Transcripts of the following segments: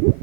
All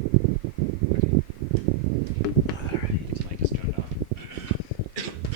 right, mic is turned on.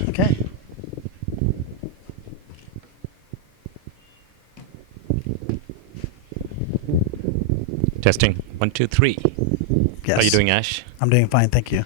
Okay. Testing 1, 2, 3. Yes. How are you doing, Ash? I'm doing fine, thank you.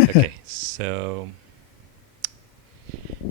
Okay, so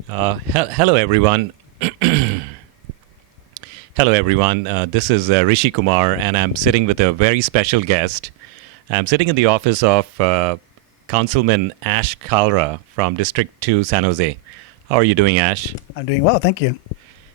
hello everyone. Hello everyone. This is Rishi Kumar, and I'm sitting with a very special guest. I'm sitting in the office of Councilman Ash Kalra from District 2, San Jose. How are you doing, Ash? I'm doing well, thank you.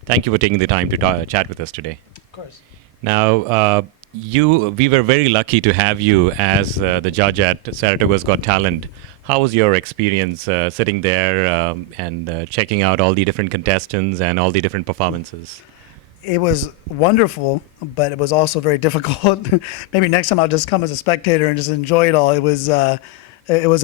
Thank you for taking the time to chat with us today. Of course. Now, we were very lucky to have you as the judge at Saratoga's Got Talent. How was your experience sitting there and checking out all the different contestants and all the different performances? It was wonderful, but it was also very difficult. Maybe next time I'll just come as a spectator and just enjoy it all. It was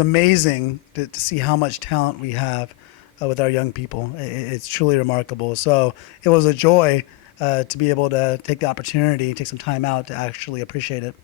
amazing to see how much talent we have with our young people. It's truly remarkable. So it was a joy to be able to take the opportunity, take some time out to actually appreciate it.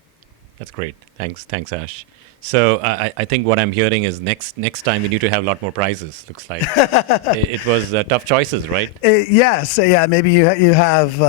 That's great. Thanks, Ash. So I think what I'm hearing is next time we need to have a lot more prizes. Looks like it was tough choices, right? Yes, yeah. Maybe you have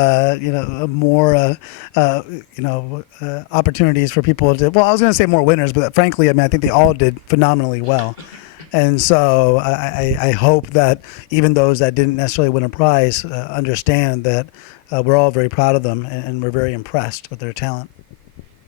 more opportunities for people to. Well, I was going to say more winners, but frankly, I mean, I think they all did phenomenally well. And so I hope that even those that didn't necessarily win a prize understand that we're all very proud of them and we're very impressed with their talent.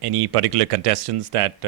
Any particular contestants that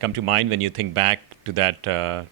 come to mind when you think back to that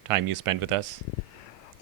time you spent with us?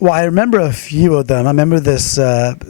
Well, I remember a few of them. I remember this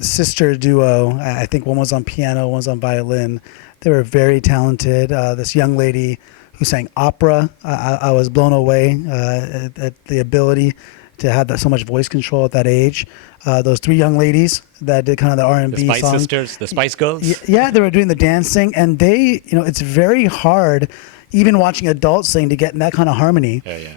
sister duo. I think one was on piano, one was on violin. They were very talented. This young lady who sang opera, I was blown away at the ability to have so much voice control at that age. Those three young ladies that did kind of the R&B The Spice song. Sisters, the Spice Girls? Yeah, they were doing the dancing, and they, it's very hard, even watching adults sing, to get in that kind of harmony. Yeah.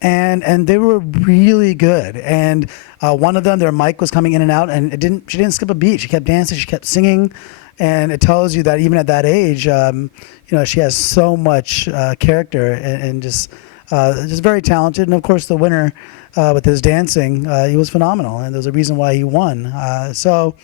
And they were really good. And one of them, their mic was coming in and out, and she didn't skip a beat. She kept dancing, she kept singing, and it tells you that even at that age, she has so much character and just very talented. And of course, the winner with his dancing, he was phenomenal, and there's a reason why he won. So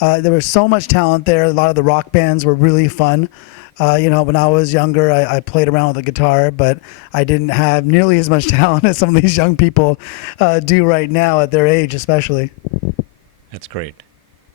there was so much talent there. A lot of the rock bands were really fun. When I was younger, I played around with the guitar, but I didn't have nearly as much talent as some of these young people do right now at their age, especially. That's great.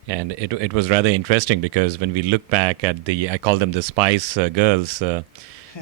And it was rather interesting because when we look back at I call them the Spice Girls,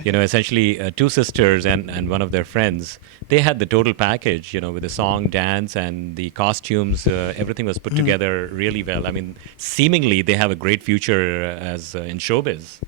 essentially two sisters and one of their friends, they had the total package, with the song, dance, and the costumes. Everything was put together really well. I mean, seemingly they have a great future as in showbiz.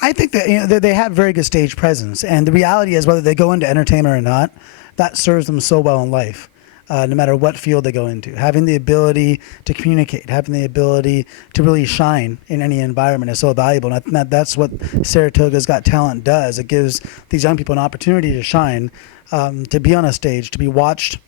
I think that they have very good stage presence, and the reality is whether they go into entertainment or not, that serves them so well in life. No matter what field they go into, having the ability to communicate, having the ability to really shine in any environment is so valuable. And I think that's what Saratoga's Got Talent does. It gives these young people an opportunity to shine, to be on a stage, to be watched,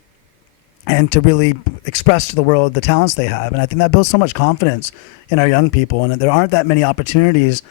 and to really express to the world the talents they have. And I think that builds so much confidence in our young people. And there aren't that many opportunities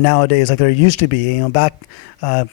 nowadays like there used to be. Back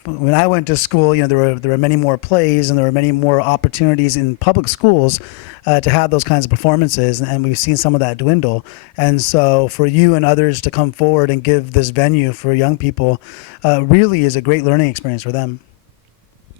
when I went to school, there were many more plays and there were many more opportunities in public schools to have those kinds of performances, and we've seen some of that dwindle. And so for you and others to come forward and give this venue for young people really is a great learning experience for them.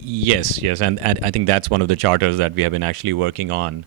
Yes, and I think that's one of the charters that we have been actually working on,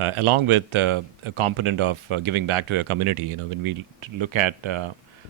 along with a component of giving back to a community. When we look at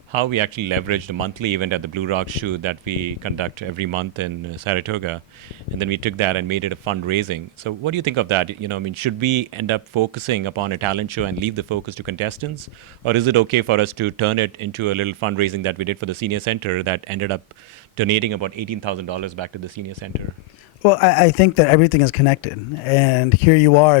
how we actually leverage the monthly event at the Blue Rock Shoe that we conduct every month in Saratoga, and then we took that and made it a fundraising. So what do you think of that? Should we end up focusing upon a talent show and leave the focus to contestants? Or is it okay for us to turn it into a little fundraising that we did for the Senior Center that ended up donating about $18,000 back to the Senior Center? Well, I think that everything is connected. And here you are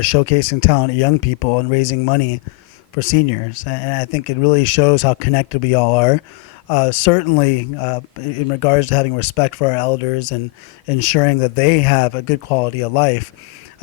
showcasing talent of young people and raising money for seniors, and I think it really shows how connected we all are. Certainly, in regards to having respect for our elders and ensuring that they have a good quality of life,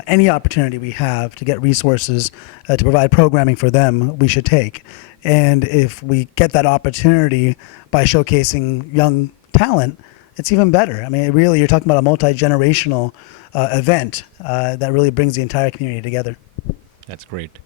any opportunity we have to get resources to provide programming for them, we should take. And if we get that opportunity by showcasing young talent, it's even better. I mean, really, you're talking about a multi-generational event that really brings the entire community together. That's great.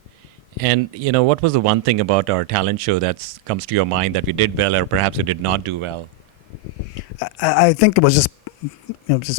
And what was the one thing about our talent show that comes to your mind that we did well, or perhaps we did not do well? I think it was just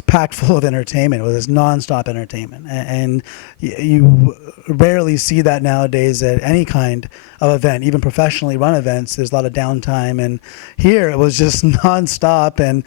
packed full of entertainment. It was nonstop entertainment, and you rarely see that nowadays at any kind of event, even professionally run events. There's a lot of downtime, and here it was just nonstop. And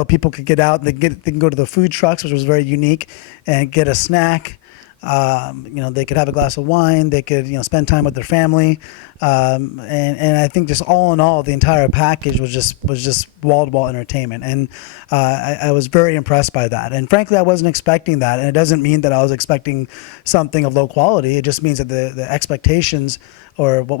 people could get out. They can go to the food trucks, which was very unique, and get a snack. They could have a glass of wine. They could, spend time with their family, and I think just all in all, the entire package was just wall-to-wall entertainment, and I was very impressed by that. And frankly, I wasn't expecting that, and it doesn't mean that I was expecting something of low quality. It just means that the expectations or what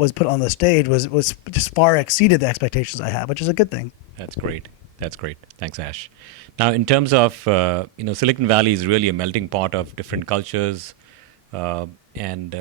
was put on the stage was just far exceeded the expectations I had, which is a good thing. That's great. That's great. Thanks, Ash. Now, in terms of, Silicon Valley is really a melting pot of different cultures and,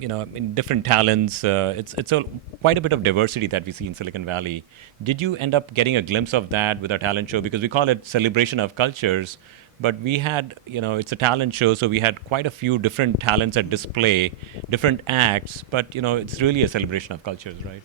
in different talents. It's quite a bit of diversity that we see in Silicon Valley. Did you end up getting a glimpse of that with our talent show? Because we call it Celebration of Cultures, but we had, it's a talent show, so we had quite a few different talents at display, different acts, but, it's really a celebration of cultures, right?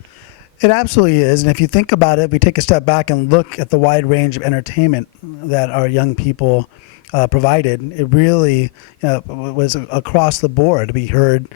It absolutely is. And if you think about it, we take a step back and look at the wide range of entertainment that our young people provided. It really was across the board. We heard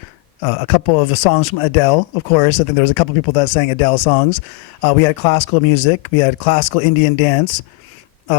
a couple of songs from Adele, of course. I think there was a couple of people that sang Adele songs. We had classical music. We had classical Indian dance.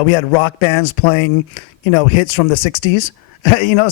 We had rock bands playing, hits from the 60s.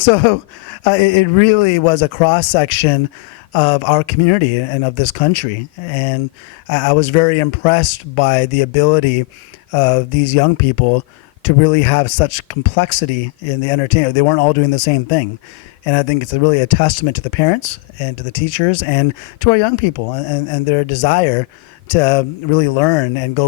So it really was a cross-section of our community and of this country. And I was very impressed by the ability of these young people to really have such complexity in the entertainment. They weren't all doing the same thing. And I think it's really a testament to the parents and to the teachers and to our young people and their desire to really learn and go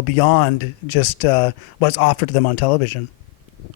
beyond just what's offered to them on television.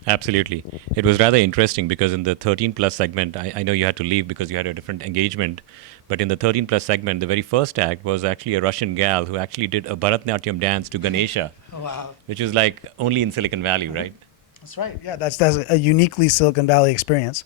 Absolutely. It was rather interesting because in the 13 plus segment, I know you had to leave because you had a different engagement, but in the 13 plus segment, the very first act was actually a Russian gal who actually did a Bharatanatyam dance to Ganesha. Oh, wow. Which is like only in Silicon Valley, right? That's right. Yeah, that's a uniquely Silicon Valley experience.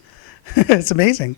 It's amazing.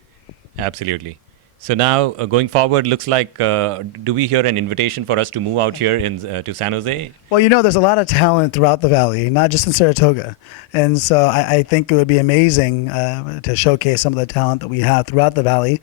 Absolutely. So now, going forward, looks like, do we hear an invitation for us to move out here to San Jose? Well, there's a lot of talent throughout the valley, not just in Saratoga. And so I think it would be amazing to showcase some of the talent that we have throughout the valley.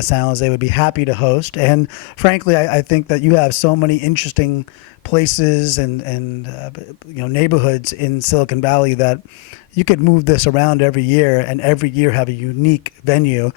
San Jose would be happy to host. And frankly, I think that you have so many interesting places and neighborhoods in Silicon Valley that you could move this around every year and every year have a unique venue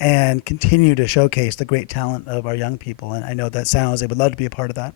and continue to showcase the great talent of our young people. And I know that San Jose would love to be a part of that.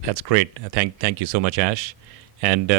That's great. Thank you so much, Ash. And,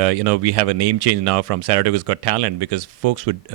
we have a name change now from Saratoga's Got Talent because folks would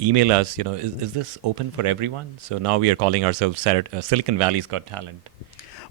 email us, is this open for everyone? So now we are calling ourselves Silicon Valley's Got Talent.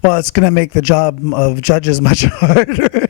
Well, it's going to make the job of judges much harder.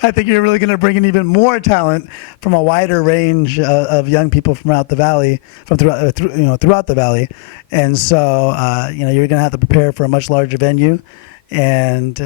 I think you're really going to bring in even more talent from a wider range of young people throughout the valley, throughout the valley, and so you're going to have to prepare for a much larger venue, and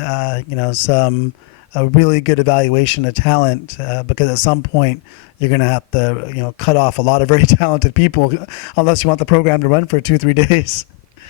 some a really good evaluation of talent because at some point you're going to have to cut off a lot of very talented people unless you want the program to run for 2-3 days.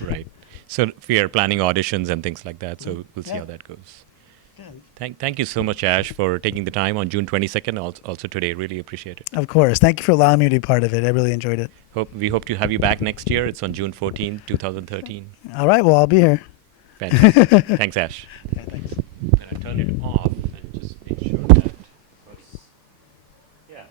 Right. So we are planning auditions and things like that. So we'll see how that goes. Thank you so much, Ash, for taking the time on June 22nd, also today. Really appreciate it. Of course. Thank you for allowing me to be part of it. I really enjoyed it. We hope to have you back next year. It's on June 14th, 2013. All right. Well, I'll be here. Fantastic. Thanks, Ash. Yeah, thanks. I'm going to turn it off.